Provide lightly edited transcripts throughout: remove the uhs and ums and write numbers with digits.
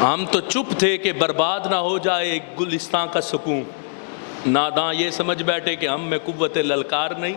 ہم تو چپ تھے کہ برباد نہ ہو جائے ایک گلستان کا سکون، ناداں یہ سمجھ بیٹھے کہ ہم میں قوت للکار نہیں۔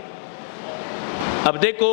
اب دیکھو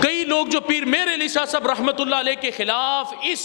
کئی لوگ جو پیر میر علی شاہ صاحب رحمۃ اللہ علیہ کے خلاف اس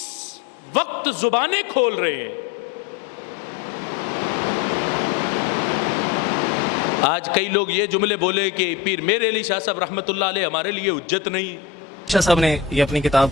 وقت زبانیں کھول رہے ہیں۔ آج کئی لوگ یہ جملے بولے کہ پیر میر علی شاہ صاحب رحمۃ اللہ علیہ ہمارے لیے حجت نہیں۔ شاہ صاحب نے یہ اپنی کتاب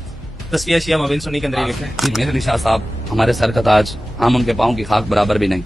تصفیہ شیعہ مبین سنی کے اندر ہی لکھا ہے۔ پیر میر علی شاہ صاحب ہمارے سر کا تاج، ہم ان کے پاؤں کی خاک برابر بھی نہیں،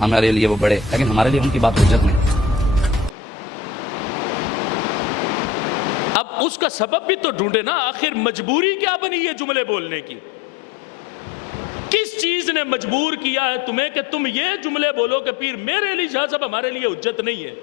ہمارے لیے وہ بڑے، لیکن ہمارے لیے ان کی بات حجت نہیں۔ اب اس کا سبب بھی تو ڈھونڈے نا، آخر مجبوری کیا بنی یہ جملے بولنے کی؟ کس چیز نے مجبور کیا ہے تمہیں کہ تم یہ جملے بولو کہ پیر میر علی شاہ صاحب ہمارے لیے حجت نہیں ہے؟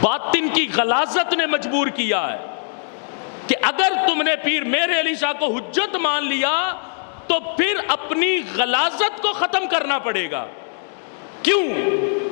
باطن کی غلاظت نے مجبور کیا ہے کہ اگر تم نے پیر میر علی شاہ کو حجت مان لیا تو پھر اپنی غلاظت کو ختم کرنا پڑے گا۔ کیوں؟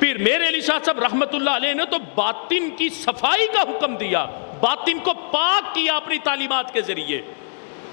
پیر میر علی شاہ صاحب رحمت اللہ علیہ نے تو باطن کی صفائی کا حکم دیا، باطن کو پاک کیا اپنی تعلیمات کے ذریعے،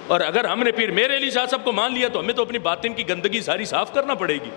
اور اگر ہم نے پیر میر علی شاہ صاحب کو مان لیا تو ہمیں تو اپنی باطن کی گندگی ساری صاف کرنا پڑے گی۔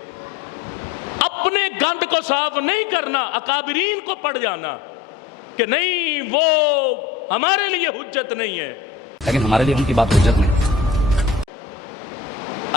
اپنے گند کو صاف نہیں کرنا، اکابرین کو پڑ جانا کہ نہیں وہ ہمارے لیے حجت نہیں ہے، لیکن ہمارے لیے ان کی بات حجت نہیں۔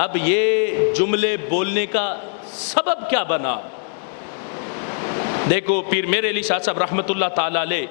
اب یہ جملے بولنے کا سبب کیا بنا؟ دیکھو پیر میر علی شاہ صاحب رحمت اللہ تعالی علیہ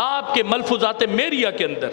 آپ کے ملفوظات میریہ کے اندر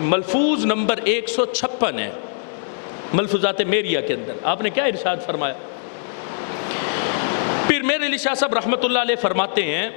ملفوظ نمبر 156 ہے، ملفوظات میریہ کے اندر آپ نے کیا ارشاد فرمایا؟ پیر میر علی شاہ صاحب رحمت اللہ علیہ فرماتے ہیں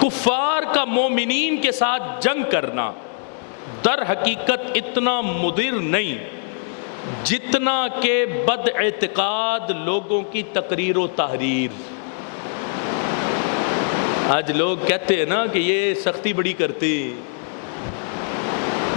کفار کا مومنین کے ساتھ جنگ کرنا در حقیقت اتنا مضر نہیں جتنا کہ بد اعتقاد لوگوں کی تقریر و تحریر۔ آج لوگ کہتے ہیں نا کہ یہ سختی بڑی کرتے،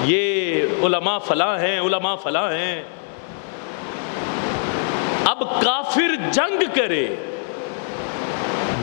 یہ علماء فلاں ہیں، علماء فلاں ہیں۔ اب کافر جنگ کرے،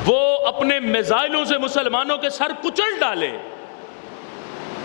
وہ اپنے میزائلوں سے مسلمانوں کے سر کچل ڈالے،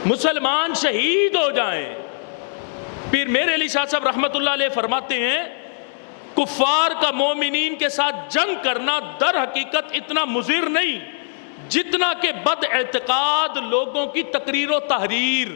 مسلمان شہید ہو جائیں، پیر میر علی شاہ صاحب رحمت اللہ علیہ فرماتے ہیں کفار کا مومنین کے ساتھ جنگ کرنا در حقیقت اتنا مضر نہیں جتنا کہ بد اعتقاد لوگوں کی تقریر و تحریر۔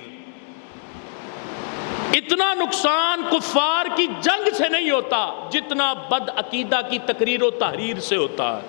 اتنا نقصان کفار کی جنگ سے نہیں ہوتا جتنا بد عقیدہ کی تقریر و تحریر سے ہوتا ہے۔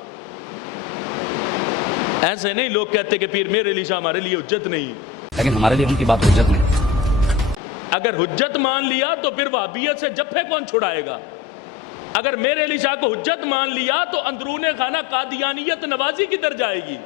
ایسے نہیں لوگ کہتے کہ پیر میر علی شاہ ہمارے لیے حجت نہیں، لیکن ہمارے لیے ان کی بات حجت نہیں۔ اگر حجت مان لیا تو پھر وہابیت سے جفے کون چھڑائے گا؟ اگر میر علی شاہ کو حجت مان لیا تو اندرون خانہ قادیانیت نوازی کدھر جائے گی؟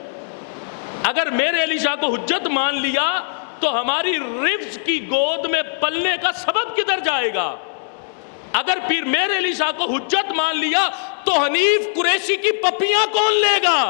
اگر میر علی شاہ کو حجت مان لیا تو ہماری رفض کی گود میں پلنے کا سبب کدھر جائے گا؟ اگر پیر میر علی شاہ کو حجت مان لیا تو حنیف قریشی کی پپیاں کون لے گا؟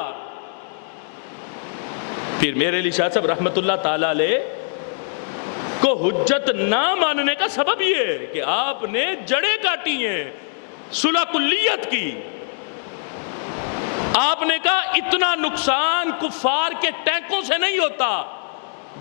پیر میر علی شاہ صاحب رحمت اللہ تعالی علیہ کو حجت نہ ماننے کا سبب یہ ہے کہ آپ نے جڑیں کاٹی ہیں صلح کلیت کی۔ آپ نے کہا اتنا نقصان کفار کے ٹینکوں سے نہیں ہوتا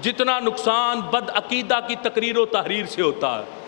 جتنا نقصان بد عقیدہ کی تقریر و تحریر سے ہوتا ہے۔